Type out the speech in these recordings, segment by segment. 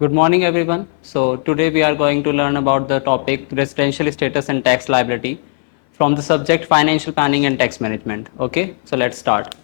Good morning, everyone. So, today we are going to learn about the topic residential status and tax liability from the subject financial planning and tax management. Okay, so let's start.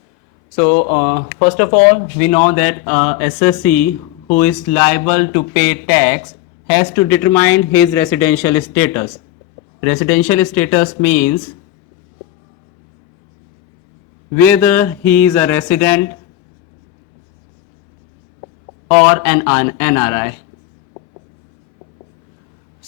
So, first of all, we know that SSC who is liable to pay tax has to determine his residential status. Residential status means whether he is a resident or an NRI.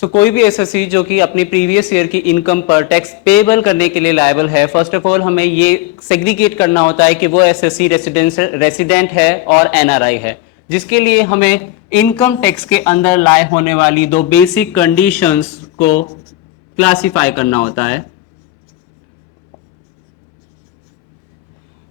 कोई भी SSC जो कि अपनी previous year की income पर tax payable करने के लिए लायबल है, फर्स्ट ऑफ ऑल हमें ये सेग्रीगेट करना होता है कि वो एसएससी रेसिडेंट है और एनआरआई है, जिसके लिए हमें इनकम टैक्स के अंदर लाए होने वाली दो बेसिक कंडीशंस को क्लासिफाई करना होता है।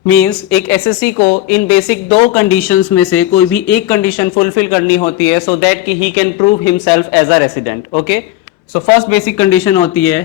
मींस एक एसएससी को इन बेसिक दो कंडीशंस में से कोई भी एक कंडीशन फुलफिल करनी होती है सो दैट कि he can prove himself as a resident. Okay, so first basic condition होती है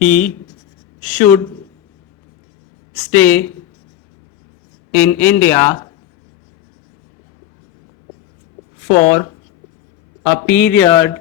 he should stay in India for a period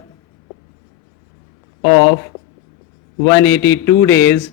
of 182 days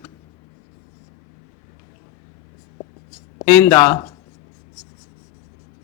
in the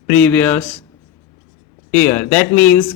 previous year. That means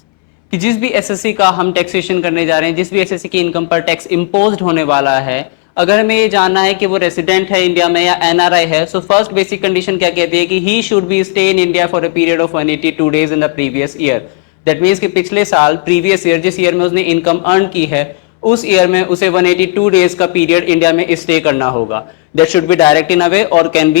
कि जिस भी SSC का हम taxation करने जा रहे हैं, जिस भी एसएससी की इनकम पर टैक्स इम्पोज्ड होने वाला है, अगर हमें ये जानना है कि वो रेसिडेंट है इंडिया में या एनआरआई है, सो फर्स्ट बेसिक कंडीशन क्या कहती है कि he should be stay in India for a period of 182 days in the previous year. That means कि पिछले साल प्रीवियस ईयर जिस ईयर में उसने इनकम अर्न की है उस ईयर में उसे 182 डेज का पीरियड इंडिया में स्टे करना होगा। That should be direct in a way or can be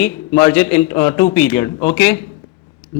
merged in two period. Okay,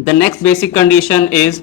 the next basic condition is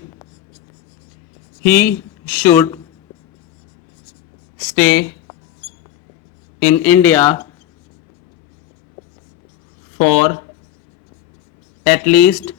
he should stay in India for at least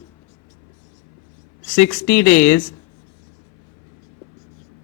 60 days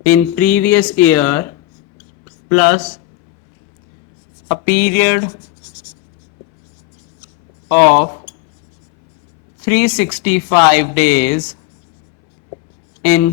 in previous year plus a period of 365 days in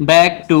back to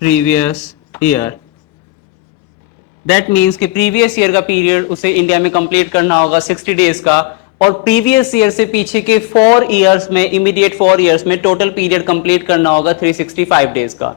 previous year. That means कि previous year का period उसे India में complete करना होगा 60 days का, और previous year से पीछे के 4 इयर्स में, इमीडिएट 4 इयर्स में टोटल पीरियड कंप्लीट करना होगा 365 डेज का।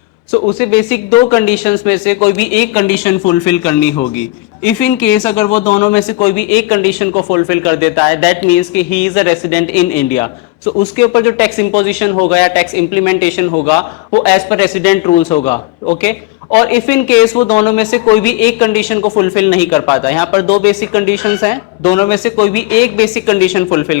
सो उसे बेसिक दो कंडीशंस में से कोई भी एक कंडीशन फुलफिल करनी होगी। इफ इन केस अगर वो दोनों में से कोई भी एक कंडीशन को फुलफिल कर देता है, दैट मीन्स कि he is a resident in India. So उसके ऊपर जो टैक्स इंपोजिशन होगा या टैक्स इंप्लीमेंटेशन होगा वो एज पर रेसिडेंट रूल्स होगा। ओके, और इफ इन केस वो दोनों में से कोई भी एक कंडीशन को फुलफिल नहीं कर पाता, यहां पर दो बेसिक कंडीशंस हैं, दोनों में से कोई भी एक बेसिक कंडीशन फुलफिल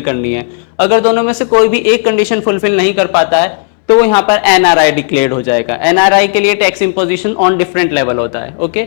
करनी है। अगर दोनों में से कोई भी एक कंडीशन फुलफिल नहीं कर पाता है तो वो यहां पर एनआरआई डिक्लेयर्ड हो जाएगा। एनआरआई के लिए tax imposition on different level होता है। Okay,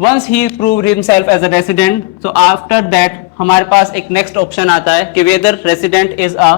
once he proved himself as a resident, so after that हमारे पास एक नेक्स्ट ऑप्शन आता है कि whether resident is a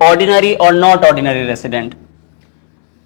ordinary और नॉट ऑर्डिनरी रेसिडेंट,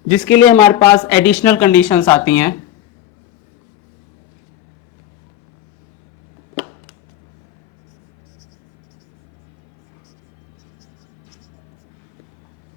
जिसके लिए हमारे पास एडिशनल कंडीशंस आती हैं।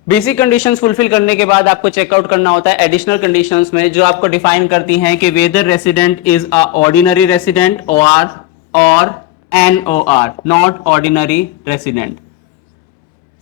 बेसिक कंडीशंस फुलफिल करने के बाद आपको चेकआउट करना होता है एडिशनल कंडीशंस में, जो आपको डिफाइन करती हैं कि whether resident is a ordinary resident or NOR, not ordinary resident.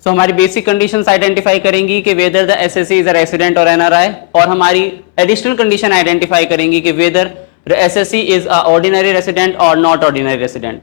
So हमारी बेसिक कंडीशंस आइडेंटिफाई करेंगी कि whether the SSC is a resident or NRI, और हमारी एडिशनल कंडीशन आइडेंटिफाई करेंगी कि whether SSC is a ordinary resident or not ordinary resident.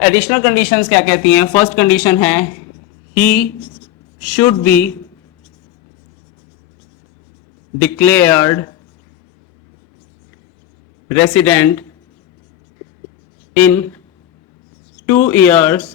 Additional conditions क्या कहती हैं? फर्स्ट कंडीशन है he should be declared resident in 2 years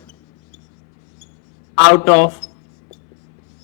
out of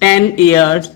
10 years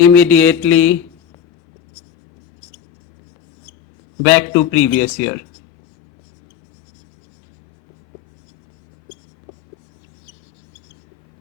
immediately back to previous year.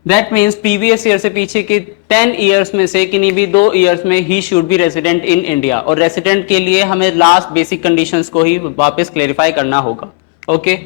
That means previous year से पीछे के 10 years में से किन्हीं भी 2 ईयर्स में ही should B resident in India, और रेसिडेंट के लिए हमें लास्ट बेसिक कंडीशंस को ही वापस क्लेरिफाई करना होगा। ओके,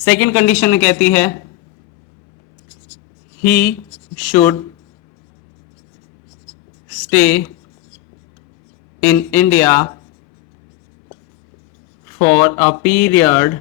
सेकंड कंडीशन कहती है he should stay in India for a period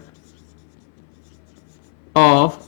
of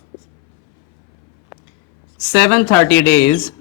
730 days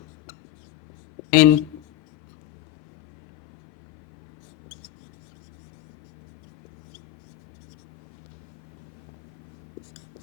in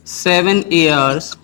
7 years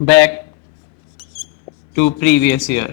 back to previous year.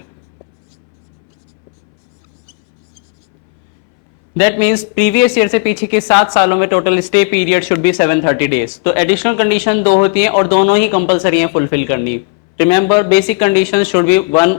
That means previous year से पीछे के 7 सालों में total stay period should be 730 days. तो एडिशनल कंडीशन 2 होती हैं और दोनों ही कंपलसरी हैं फुलफिल करनी. Remember basic condition should be 1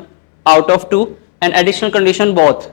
out of 2 and additional condition both.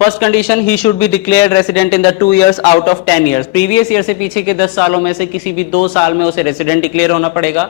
First condition he should be declared resident in the 2 years out of 10 years. Previous year से पीछे के 10 सालों में से किसी भी 2 साल में उसे रेसिडेंट डिक्लेयर होना पड़ेगा.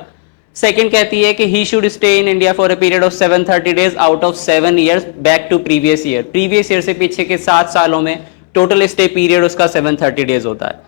सेकेंड कहती है कि he should stay in India for a period of 730 days out of 7 years back to previous year. Previous year से पीछे के 7 सालों में टोटल स्टे पीरियड उसका 730 डेज होता है.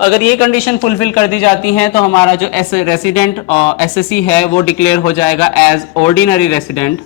अगर ये कंडीशन फुलफिल कर दी जाती है तो हमारा जो रेसिडेंट एसएससी है वो डिक्लेयर हो जाएगा एज ऑर्डिनरी रेसिडेंट.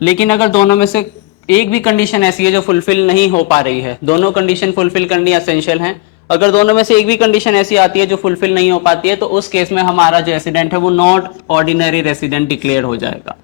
लेकिन अगर दोनों में से एक भी कंडीशन ऐसी है जो फुलफिल नहीं हो पा रही है, दोनों कंडीशन फुलफिल करनी एसेंशियल है. अगर दोनों में से एक भी कंडीशन ऐसी आती है जो फुलफिल नहीं हो पाती है तो उस केस में हमारा जो रेसिडेंट है वो नॉट ऑर्डिनरी रेसिडेंट डिक्लेयर हो जाएगा.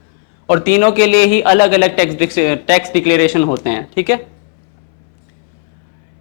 और तीनों के लिए ही अलग अलग टैक्स डिक्लेरेशन होते हैं. ठीक है,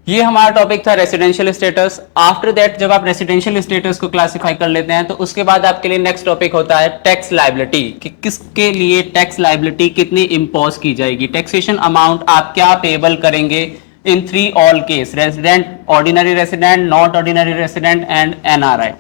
ये हमारा टॉपिक था रेसिडेंशियल स्टेटस. आफ्टर दैट जब आप रेसिडेंशियल स्टेटस को क्लासिफाई कर लेते हैं तो उसके बाद आपके लिए नेक्स्ट टॉपिक होता है टैक्स लायबिलिटी, कि किसके लिए टैक्स लायबिलिटी कितनी इंपोज की जाएगी. टैक्सेशन अमाउंट आप क्या पेबल करेंगे इन 3 all case, resident, ordinary resident, not ordinary resident and NRI,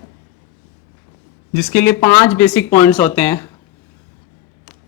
जिसके लिए 5 बेसिक पॉइंट्स होते हैं.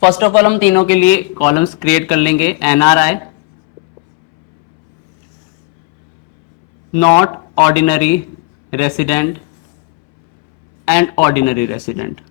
फर्स्ट ऑफ ऑल हम तीनों के लिए कॉलम्स क्रिएट कर लेंगे. NRI, not ordinary resident and ordinary resident.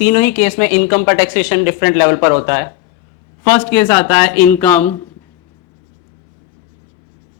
तीनों ही केस में इनकम पर टैक्सेशन डिफरेंट लेवल पर होता है. फर्स्ट केस आता है इनकम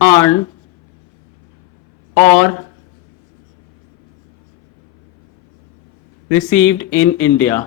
अर्न और received in India.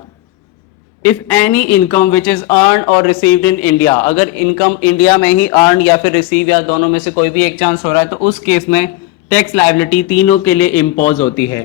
If any income which is earn और रिसीव्ड इन इंडिया, अगर इनकम इंडिया में ही अर्न या फिर रिसीव या दोनों में से कोई भी एक चांस हो रहा है तो उस केस में टैक्स लायबिलिटी तीनों के लिए इंपोज होती है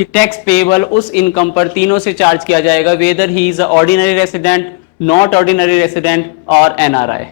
कि टैक्स पेबल उस इनकम पर तीनों से चार्ज किया जाएगा, weather he is ordinary resident, not ordinary resident or NRI.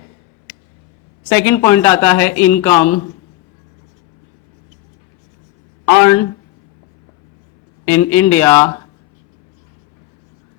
Second point आता है income earn in India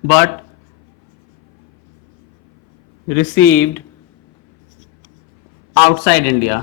but received outside India.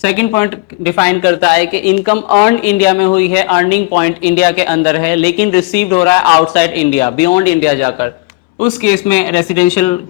Second point define करता है कि इनकम अर्न इंडिया में हुई है, अर्निंग पॉइंट इंडिया के अंदर है, लेकिन रिसीव्ड हो रहा है आउटसाइड इंडिया, बियॉन्ड इंडिया जाकर. उस केस में residential,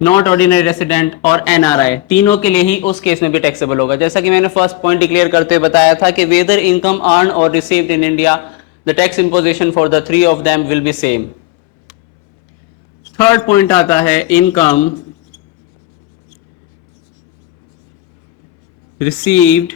not ordinary resident or NRI तीनों के लिए ही उस केस में भी टैक्सेबल होगा. जैसा कि मैंने फर्स्ट पॉइंट डिक्लेयर करते हुए बताया था कि वेदर इनकम अर्न और received in India, the tax imposition for the 3 of them will be same. Third point आता है income received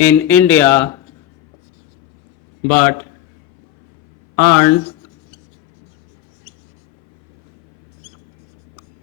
in India but earn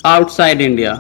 outside India.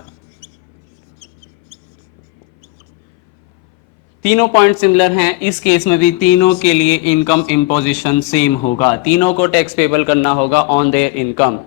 तीनों पॉइंट सिमिलर हैं. इस केस में भी तीनों के लिए इनकम इंपोजिशन सेम होगा, तीनों को टैक्स पेबल करना होगा on their income.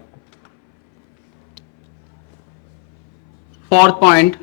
Fourth point,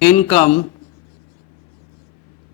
income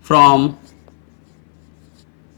from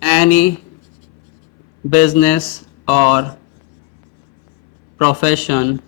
any business और profession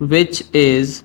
which is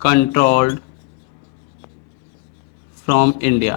controlled from India.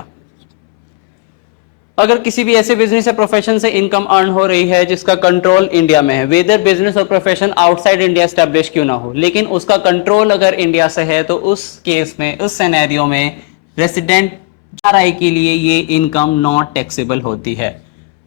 अगर किसी भी ऐसे बिजनेस या प्रोफेशन से इनकम अर्न हो रही है जिसका कंट्रोल इंडिया में है, वेदर बिजनेस और प्रोफेशन आउटसाइड इंडिया स्टैब्लिश क्यों ना हो, लेकिन उसका कंट्रोल अगर इंडिया से है, तो उस केस में, उस सिनेरियो में रेसिडेंट आरआई के लिए ये इनकम नॉट टैक्सेबल होती है.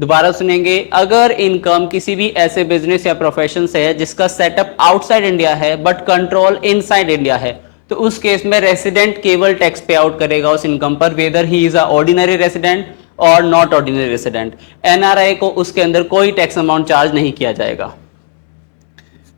दोबारा सुनेंगे, अगर इनकम किसी भी ऐसे बिजनेस या प्रोफेशन से है जिसका सेटअप आउटसाइड इंडिया है बट कंट्रोल इनसाइड इंडिया है, तो उस केस में रेसिडेंट केवल टैक्स पे आउट करेगा उस इनकम पर, weather he is a ordinary resident or not ordinary resident. NRI को उसके अंदर कोई टैक्स अमाउंट चार्ज नहीं किया जाएगा।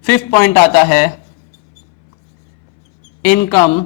फिफ्थ पॉइंट आता है income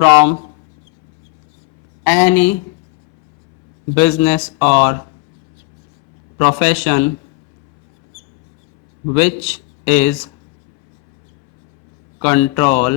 from any business or profession which is control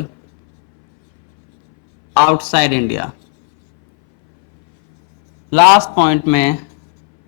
outside India। Last point में,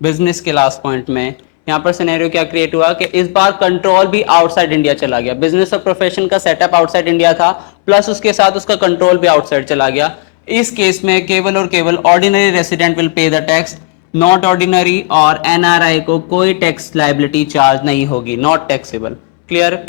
बिजनेस के लास्ट पॉइंट में यहां पर सिनेरियो क्या क्रिएट हुआ कि इस बार कंट्रोल भी आउटसाइड इंडिया चला गया। बिजनेस और प्रोफेशन का सेटअप आउटसाइड इंडिया था, प्लस उसके साथ उसका कंट्रोल भी आउटसाइड चला गया। इस केस में केवल और केवल ordinary resident will pay the tax, not ordinary और एनआरआई को कोई टैक्स लायबिलिटी चार्ज नहीं होगी, नॉट टैक्सेबल। क्लियर?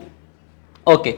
ओके।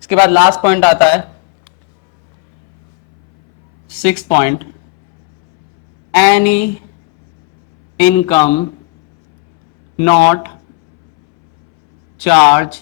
इसके बाद लास्ट पॉइंट आता है, six point, any income not charge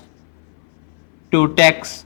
to tax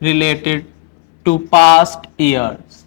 related to past years.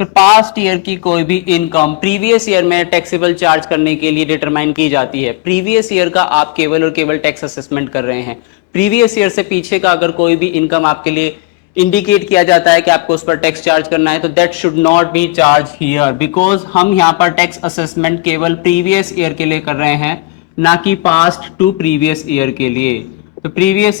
Past year की कोई भी इनकम प्रीवियस ईयर में टैक्सेबल चार्ज करने के लिए डिटरमाइन की जाती है। प्रीवियस ईयर का आप केवल और केवल टैक्स असेसमेंट कर रहे हैं, प्रीवियस ईयर से पीछे का अगर कोई भी इनकम आपके लिए इंडिकेट किया जाता है कि आपको उस पर टैक्स चार्ज करना है, तो that should not be charge here, because हम यहाँ पर टैक्स असेसमेंट केवल प्रीवियस ईयर के लिए कर रहे हैं, ना कि पास्ट टू प्रीवियस ईयर के लिए। तो प्रीवियस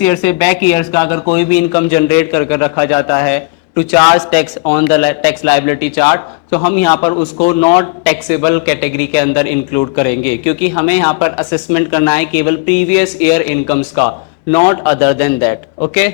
ईयर से बैक ईयर्स का अगर कोई भी इनकम जनरेट कर रखा जाता है to charge tax on the tax liability chart, तो हम यहाँ पर उसको नॉट टैक्सेबल कैटेगरी के अंदर इंक्लूड करेंगे, क्योंकि हमें यहाँ पर असेसमेंट करना है केवल प्रीवियस ईयर इनकम्स का, not other than that. Okay.